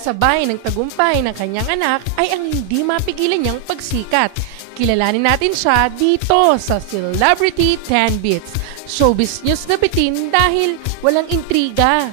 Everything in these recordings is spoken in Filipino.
Kasabay ng tagumpay ng kanyang anak ay ang hindi mapigilan niyang pagsikat. Kilalanin natin siya dito sa Celebrity 10 Beats. Showbiz news na bitin dahil walang intriga.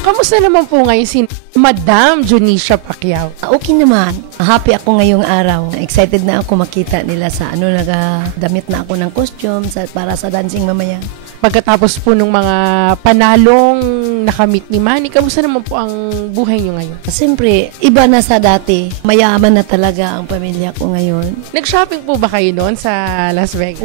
Kamusta naman po ngayon si Madam Jonicia Pacquiao? Okay naman. Happy ako ngayong araw. Excited na ako makita nila sa nagadamit na ako ng costume para sa dancing mamaya. Pagkatapos po ng mga panalong nakamit ni Manny, kamusta naman po ang buhay niyo ngayon? Siyempre, iba na sa dati. Mayaman na talaga ang pamilya ko ngayon. Nag-shopping po ba kayo noon sa Las Vegas?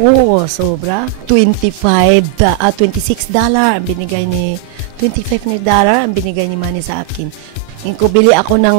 Oo, sobra. $26 ang binigay ni $25 ang binigay ni Manny sa akin. Bili ako ng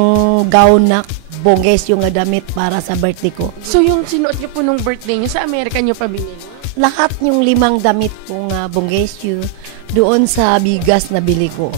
gown na bongges yung damit para sa birthday ko. So yung sinuot niyo po nung birthday niyo, sa Amerika niyo pa binili? Lahat yung 5 damit kong bonggesyo doon sa bigas na bili ko.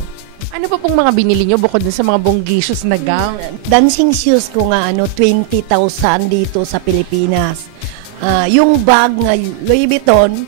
Ano pa pong mga binili niyo bukod sa mga bonggacious na gown? Dancing shoes ko nga 20,000 dito sa Pilipinas. Yung bag nga Louis Vuitton,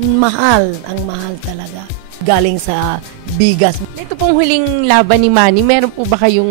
mahal. Ang mahal talaga. Galing sa bigas. Ito pong huling laban ni Manny, meron po ba kayong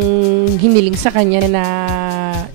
hiniling sa kanya na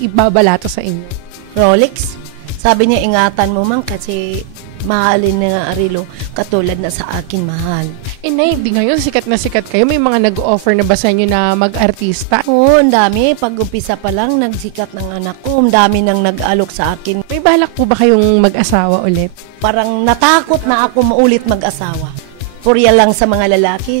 ibabalato sa inyo? Rolex. Sabi niya, ingatan mo man kasi mahalin na nga arilo katulad na sa akin mahal. Nay, di ngayon sikat na sikat kayo. May mga nag-offer na ba sa inyo na mag-artista? Oo, ang dami. Pag-umpisa pa lang, nagsikat ng anak ko. Ang dami nang nag-alok sa akin. May balak po ba kayong mag-asawa ulit? Parang natakot na ako maulit mag-asawa. Purya lang sa mga lalaki,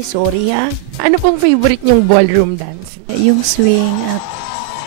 sorry ha. Ano pong favorite niyong ballroom dance? Yung swing at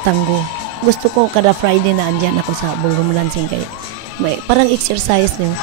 tango. Gusto ko kada Friday na andyan ako sa ballroom dancing kaya may parang exercise niyo.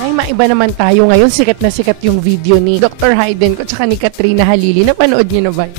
Ay, maiba naman tayo ngayon. Sikat na sikat yung video ni Dr. Hayden ko tsaka ni Katrina Halili. Napanood niyo na ba yun?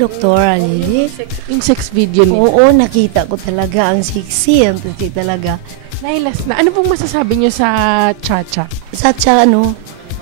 Dr. Halili? Yung sex video niya. Oo, nakita ko talaga. Ang sexy. Ang sexy talaga. Last na. Ano pong masasabi niyo sa cha-cha? Sa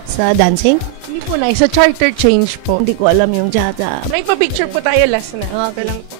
sa dancing? Hindi po, Nay. Sa charter change po. Hindi ko alam yung cha-cha. Nay, pa-picture po tayo last na. Okay. Ito lang po.